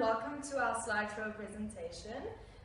welcome to our slideshow presentation.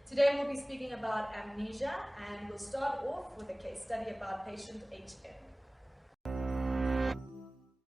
Today we'll be speaking about amnesia, and we'll start off with a case study about patient HM.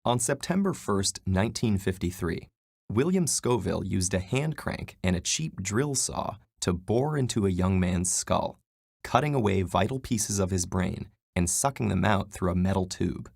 On September 1st, 1953, William Scoville used a hand crank and a cheap drill saw to bore into a young man's skull, cutting away vital pieces of his brain and sucking them out through a metal tube.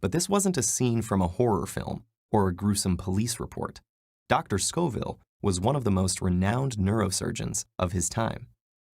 But this wasn't a scene from a horror film or a gruesome police report. Dr. Scoville was one of the most renowned neurosurgeons of his time,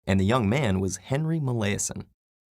and the young man was Henry Molaison,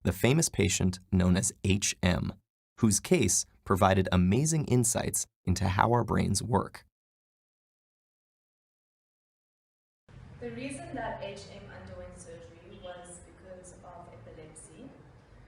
the famous patient known as HM, whose case provided amazing insights into how our brains work. The reason that HM underwent surgery was because of epilepsy.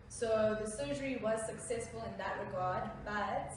So the surgery was successful in that regard, but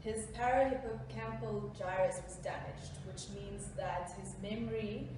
his parahippocampal gyrus was damaged, which means that his memory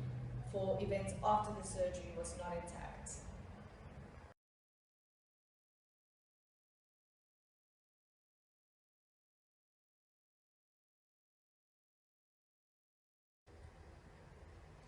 for events after the surgery was not intact.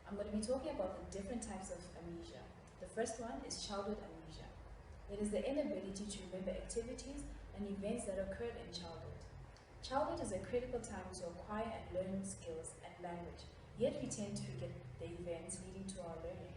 I'm going to be talking about the different types of amnesia. The first one is childhood amnesia. It is the inability to remember activities and events that occurred in childhood. Childhood is a critical time to acquire and learn skills and language, yet we tend to forget the events leading to our learning.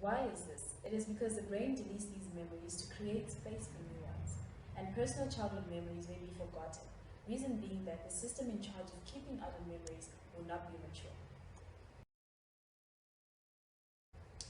Why is this? It is because the brain deletes these memories to create space for new ones, and personal childhood memories may be forgotten, reason being that the system in charge of keeping other memories will not be mature.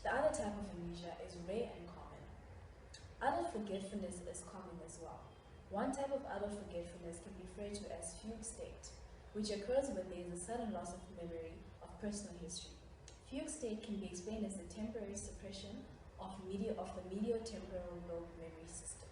The other type of amnesia is rare and common. Adult forgetfulness is common as well. One type of adult forgetfulness can be referred to as fugue state, which occurs when there is a sudden loss of memory of personal history. Fugue state can be explained as the temporary suppression of the mediotemporal lobe memory system.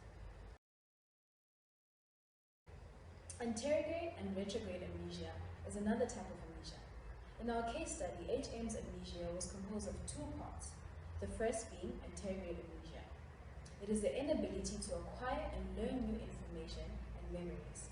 Anterograde and retrograde amnesia is another type of amnesia. In our case study, HM's amnesia was composed of two parts, the first being anterograde amnesia. It is the inability to acquire and learn new information and memories.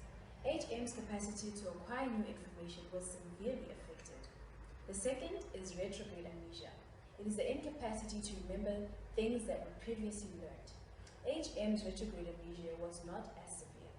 HM's capacity to acquire new information was severely affected. The second is retrograde amnesia. It is the incapacity to remember things that were previously learned. HM's retrograde amnesia was not as severe.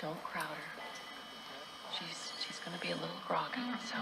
Don't crowd her. She's gonna be a little groggy, so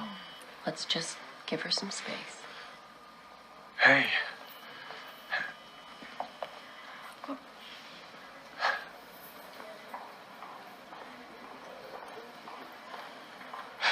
let's just give her some space. Hey.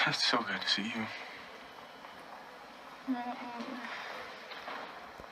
It's so good to see you.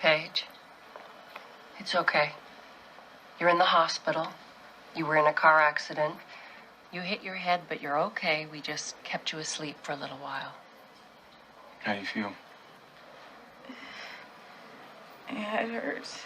Paige, it's okay. You're in the hospital. You were in a car accident. You hit your head, but you're okay. We just kept you asleep for a little while. How do you feel? Yeah, it hurts.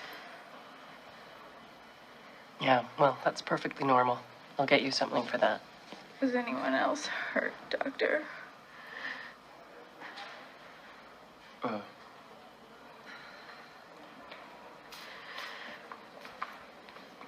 Yeah, well, that's perfectly normal. I'll get you something for that. Was anyone else hurt, Doctor?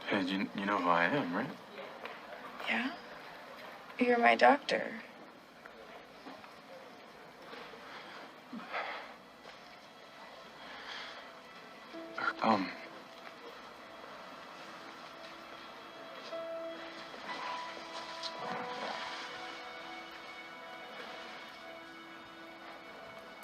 Hey, you know who I am, right? Yeah? You're my doctor.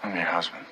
I'm your husband.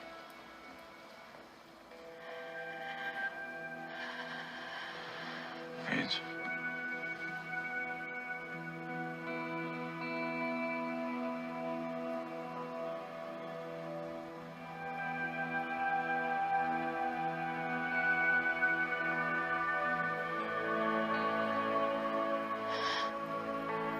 Paige.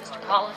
Mr. Collins,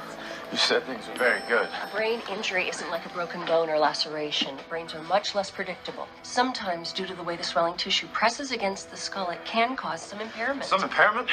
You said things were very good. a brain injury isn't like a broken bone or laceration. Brains are much less predictable. Sometimes, due to the way the swelling tissue presses against the skull, it can cause some impairment. Some impairment?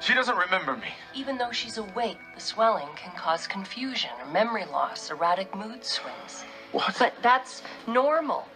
She doesn't remember me. Even though she's awake, the swelling can cause confusion or memory loss, erratic mood swings. What? But that's normal.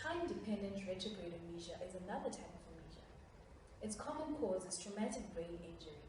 Time-dependent retrograde amnesia is another type of amnesia. Its common cause is traumatic brain injury.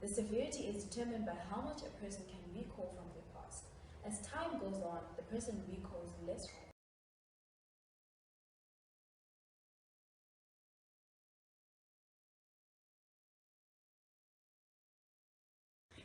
The severity is determined by how much a person can recall from their past. As time goes on, the person recalls less from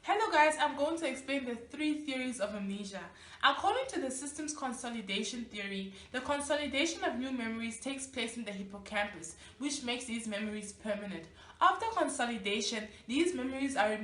Hello guys, I'm going to explain the 3 theories of amnesia. According to the systems consolidation theory, the consolidation of new memories takes place in the hippocampus, which makes these memories permanent. After consolidation, these memories are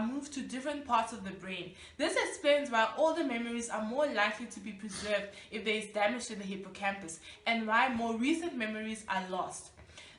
moved to different parts of the brain. This explains why older memories are more likely to be preserved if there is damage to the hippocampus, and why more recent memories are lost.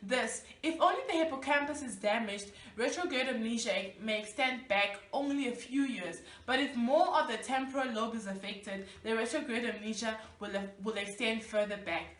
Thus, if only the hippocampus is damaged, retrograde amnesia may extend back only a few years, but if more of the temporal lobe is affected, the retrograde amnesia will extend further back.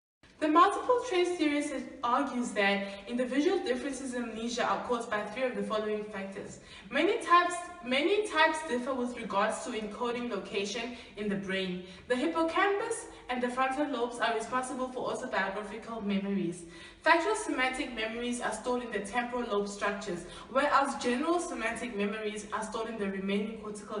The multiple trace theory argues that individual differences in amnesia are caused by 3 of the following factors. Many types differ with regards to encoding location in the brain. The hippocampus and the frontal lobes are responsible for autobiographical memories. Factual semantic memories are stored in the temporal lobe structures, whereas general semantic memories are stored in the remaining cortical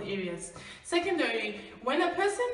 areas. Secondary, when a person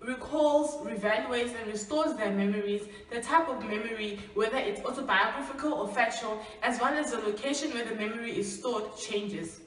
recalls, reevaluates, and restores their memories, the type of memory, whether it's autobiographical or factual, as well as the location where the memory is stored, changes.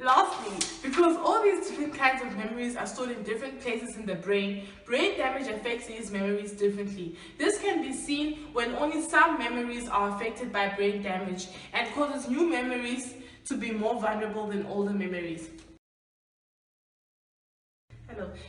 Lastly, because all these different kinds of memories are stored in different places in the brain damage affects these memories differently. This can be seen when only some memories are affected by brain damage and causes new memories to be more vulnerable than older memories.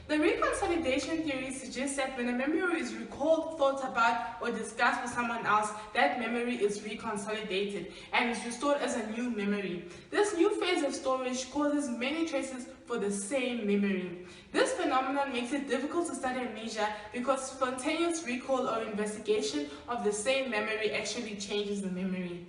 The reconsolidation theory suggests that when a memory is recalled, thought about, or discussed with someone else, that memory is reconsolidated and is restored as a new memory. This new phase of storage causes many traces for the same memory. This phenomenon makes it difficult to study amnesia because spontaneous recall or investigation of the same memory actually changes the memory.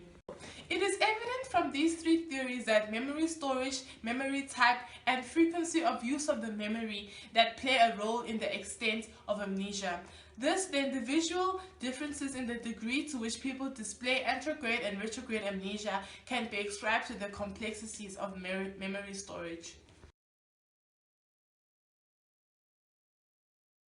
It is evident from these 3 theories that memory storage, memory type, and frequency of use of the memory that play a role in the extent of amnesia. Thus, the individual differences in the degree to which people display anterograde and retrograde amnesia can be ascribed to the complexities of memory storage.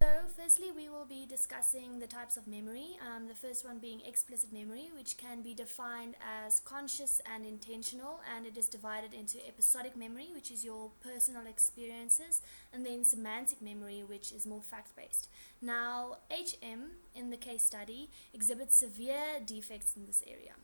So firstly, we will be discussing the types of memory, the first one being explicit memory, which can be defined as conscious and intentional, and it is divided into episodic memory, which is your personal experiences, and then semantic memory, which is more fact-based. Now, HM in the case study exhibits severe defects in this area.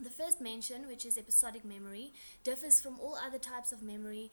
The first mention, which is episodic memory, differs from all other types of memory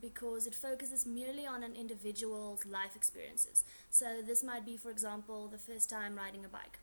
because it focuses merely on an individual's life experiences. So this might be, for example, the first time riding a bike.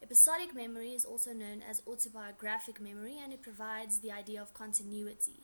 Episodic memory is also known as autobiographic memory, and it provides the idea of continuity.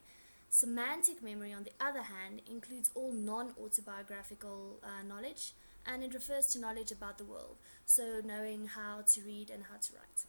Semantic memory, on the other hand, includes all non-autobiographical knowledge, and it refers to knowledge about the world, so knowing how to read and how to write.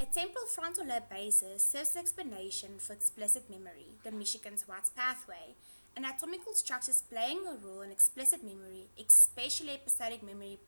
A temporal frontal lobe basis serves as explanation for explicit memory, the Michigan-Schwartz pathway. Anatomical structures playing a role in explicit memory, especially episodic memory,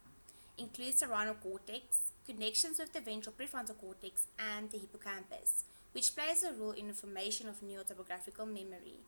include cerebral cortex, connections with the ventral prefrontal cortex, and the hippocampus, which plays a role in the formation of new autobiographical memory.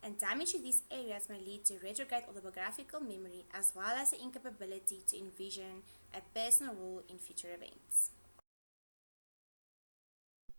And damage to these areas may lead to retrograde autobiographical memory, as well as the incapability to envision a personal role in future events.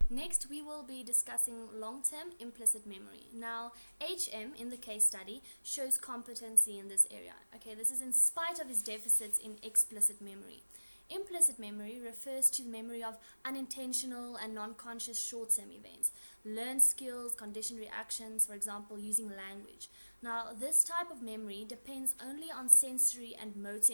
Next, we will be discussing long-term implicit memory. Now, HM in the case study shows competency in this area. Okay, this is in spite of his deficits in explicit memory. Implicit memory refers to the memory of unintentional and non-conscious short-term events, learned skills, conditioned reactions, for example, using language. Now, this type of memory depends only on sensory and motor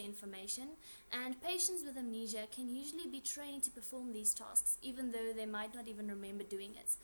information, and patients with amnesia can usually be trained to perform these tasks, even though they might not even remember doing it.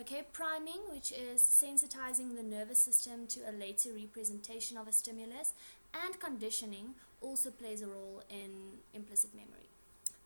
Okay, priming, which is sensitizing the nervous system to a later representation of a stimulus, and conditioning also plays a role in implicit memory.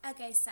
Okay, so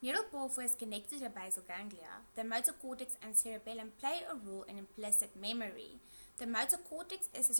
Neural pathways connected to the basal ganglia, the motor cortex and cerebellum play a role in implicit memory. The motor cortex is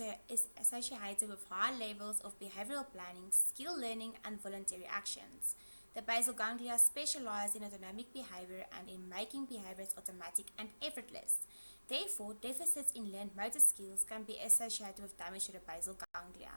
associated with high levels of behavioral planning, skill learning, and voluntary actions. The basal ganglia specialize in autonomic behavior and in making behaviors automatic and effortless. Therefore, deficits in learned motor skills can be associated with damage to the basal ganglia.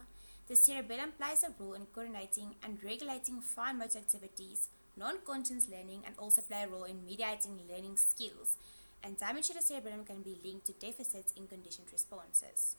The cerebellum plays a role in coordinating and regulating fine motor activities, non-conscious learning, and also play a role in mediating learning skills. And damage to the cerebellum can be linked to deficits in conditioned responses.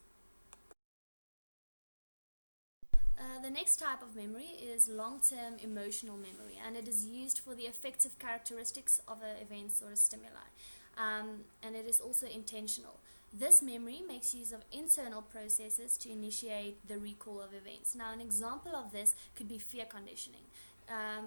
The next type of memory is long-term emotional memory, and it is used for the affective characteristics of an event or a stimuli, and it is also intentional. This memory makes use of internal processes to initiate the recall of events. Now, an example of this could be fear conditioning,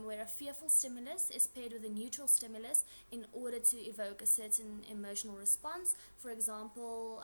where a fearful stimulus is paired with a neutral stimulus in order to evoke a certain emotional response. For example,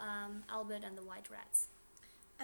Albert and the White Rats.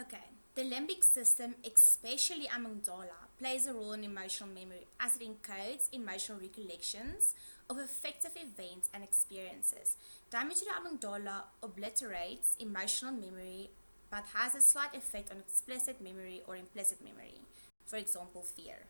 Okay, the limbic system, especially amygdala, plays a role in emotional memory as it encodes emotional recollections of effective events and experiences. Damage to the amygdala obliterates emotional memory but has a slight effect on explicit memory or implicit memory, for example, fear.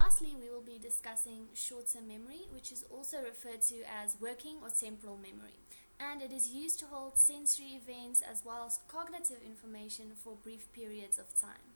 Lastly, we will be discussing short-term memory, which is also referred to as working or temporal memory, and it is used to hold sensory events as well as cognitive information for brief periods of time.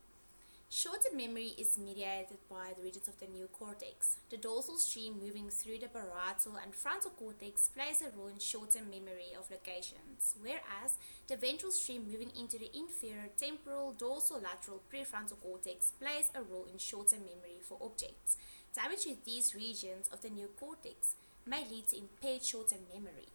Short-term memory is mediated by the regions of the neocortex. The dorsal stream moving through the parietal and frontal cortex plays a role in short-term memory of locations, whereas the ventral stream moving into the inferior temporal dorsolateral prefrontal cortex plays a role in short-term memory for objects. Damage to these regions of the neocortex may lead to impaired short-term memory.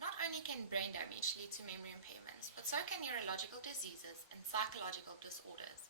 Not only can brain damage lead to memory impairments, but so can neurological diseases and psychological disorders.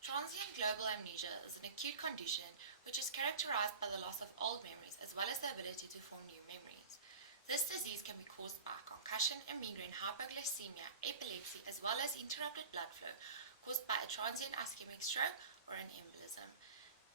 Transient global amnesia is an acute condition which is characterized by the loss of old memories as well as the ability to form new memories. This disease can be caused by concussion, a migraine, hypoglycemia, epilepsy, as well as interrupted blood flow caused by a transient ischemic stroke or an embolism.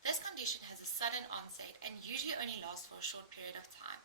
This condition has a sudden onset and usually only lasts for a short period of time.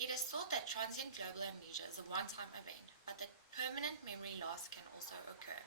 It is thought that transient global amnesia is a one-time event, but that permanent memory loss can also occur.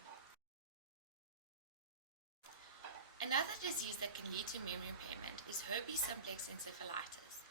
Another disease that can lead to memory impairment is herpes simplex encephalitis.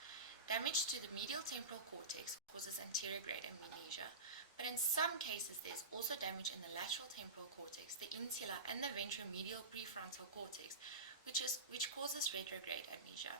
Damage to the medial temporal cortex causes anterograde amnesia, but in some cases there is also damage in the lateral temporal cortex, the insula, and the ventromedial prefrontal cortex, which causes retrograde amnesia.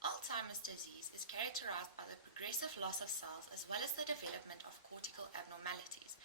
Alzheimer's disease is characterized by the progressive loss of cells as well as the development of cortical abnormalities.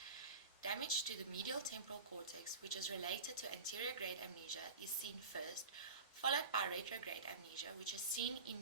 Damage to the medial temporal cortex, which is related to anterograde amnesia, is seen first, followed by retrograde amnesia, which is seen in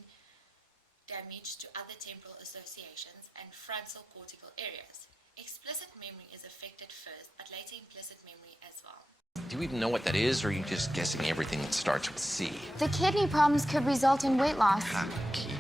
damage to other temporal associations and frontal cortical areas. Explicit memory is affected first, but later implicit memory as well. Do you even know what that is, or are you just guessing everything that starts with C? The kidney problems could result in weight loss.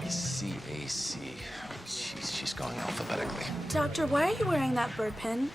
C-A-C. Oh, jeez, she's going alphabetically. Doctor, why are you wearing that bird pin?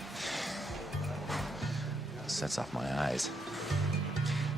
Sets off my eyes.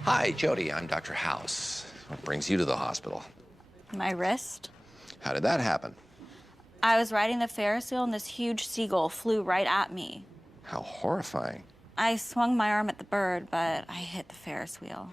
Hi, Jody. I'm Dr. House. What brings you to the hospital? My wrist. How did that happen? I was riding the Ferris wheel and this huge seagull flew right at me. How horrifying. I swung my arm at the bird, but I hit the Ferris wheel.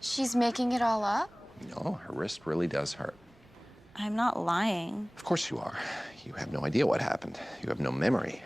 She's making it all up? No, her wrist really does hurt. I'm not lying. Of course you are. You have no idea what happened. You have no memory.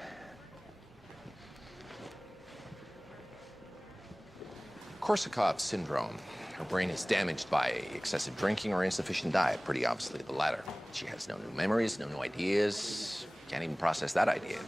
Korsakoff syndrome. Her brain is damaged by excessive drinking or insufficient diet, pretty obviously the latter. She has no new memories, no new ideas, can't even process that idea.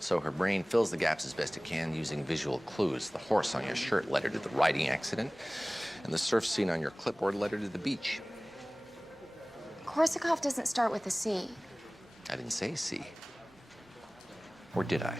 So her brain fills the gaps as best it can using visual clues. The horse on your shirt led her to the riding accident, and the surf scene on your clipboard led her to the beach. Korsakoff doesn't start with a C. I didn't say C. Or did I?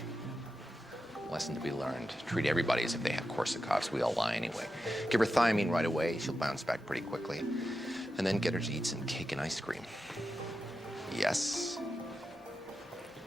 Lesson to be learned. Treat everybody as if they have Korsakoffs. We all lie anyway. Give her thiamine right away. She'll bounce back pretty quickly. and then get her to eat some cake and ice cream. Yes?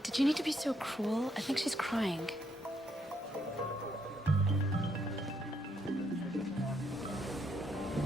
Did you need to be so cruel? I think she's crying.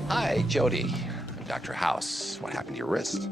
Hi, Jody. I'm Dr. House. What happened to your wrist?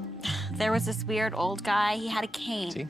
There was this weird old guy. He had a cane. See?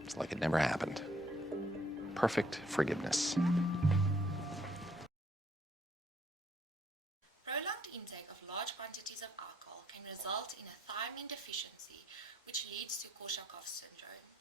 It's like it never happened. Perfect forgiveness. Prolonged intake of large quantities of alcohol can result in a thiamine deficiency, which leads to Korsakoff syndrome.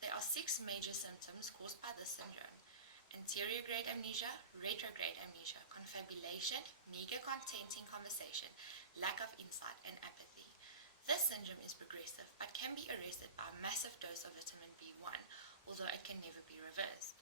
There are 6 major symptoms caused by this syndrome: anterograde amnesia, retrograde amnesia, confabulation, meager content in conversation, lack of insight, and apathy. This syndrome is progressive but can be arrested by a massive dose of vitamin B1, although it can never be reversed.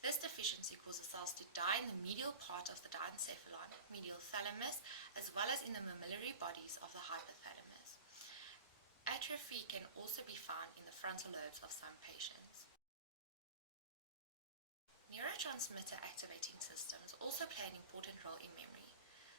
This deficiency causes cells to die in the medial part of the diencephalon, medial thalamus, as well as in the mammillary bodies of the hypothalamus. Atrophy can also be found in the frontal lobes of some patients. Neurotransmitter activating systems also play an important role in memory.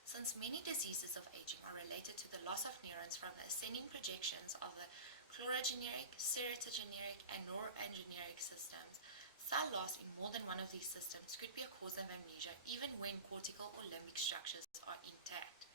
Since many diseases of aging are related to the loss of neurons from the ascending projections of the chlorogeneric, serotogeneric, and noradrenergic systems, cell loss in more than one of these systems could be a cause of amnesia even when cortical or limbic structures are intact.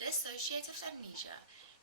Dissociative amnesia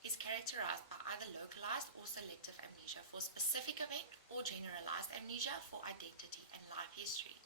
is characterized by either localized or selective amnesia for a specific event or generalized amnesia for identity and life history.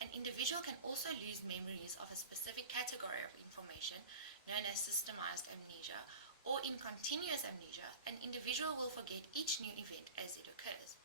An individual can also lose memories of a specific category of information, known as systemized amnesia, or in continuous amnesia, an individual will forget each new event as it occurs.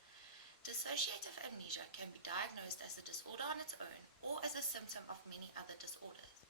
Dissociative amnesia can be diagnosed as a disorder on its own or as a symptom of many other disorders.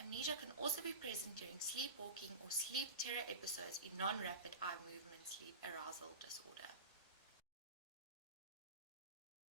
Amnesia can also be present during sleepwalking or sleep terror episodes in non-rapid eye movement sleep arousal disorder.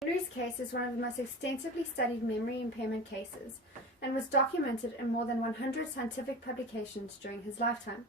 Henry's case is one of the most extensively studied memory impairment cases and was documented in more than 100 scientific publications during his lifetime.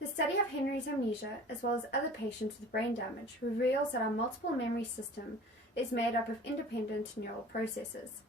The study of Henry's amnesia, as well as other patients with brain damage, reveals that our multiple memory system is made up of independent neural processes.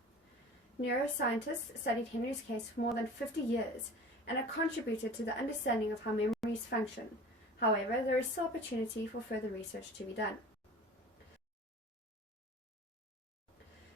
Neuroscientists studied Henry's case for more than 50 years and have contributed to the understanding of how memories function. However, there is still opportunity for further research to be done.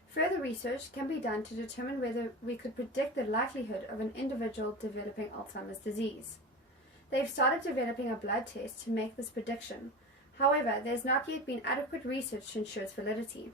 Further research can be done to determine whether we could predict the likelihood of an individual developing Alzheimer's disease. They've started developing a blood test to make this prediction. However, there has not yet been adequate research to ensure its validity.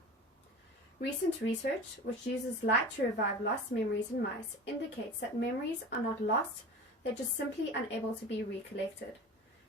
Recent research, which uses light to revive lost memories in mice, indicates that memories are not lost, they're just simply unable to be recollected.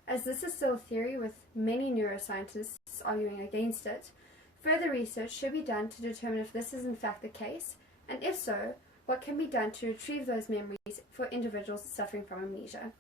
As this is still a theory, with many neuroscientists arguing against it, further research should be done to determine if this is in fact the case, and if so, what can be done to retrieve those memories for individuals suffering from amnesia.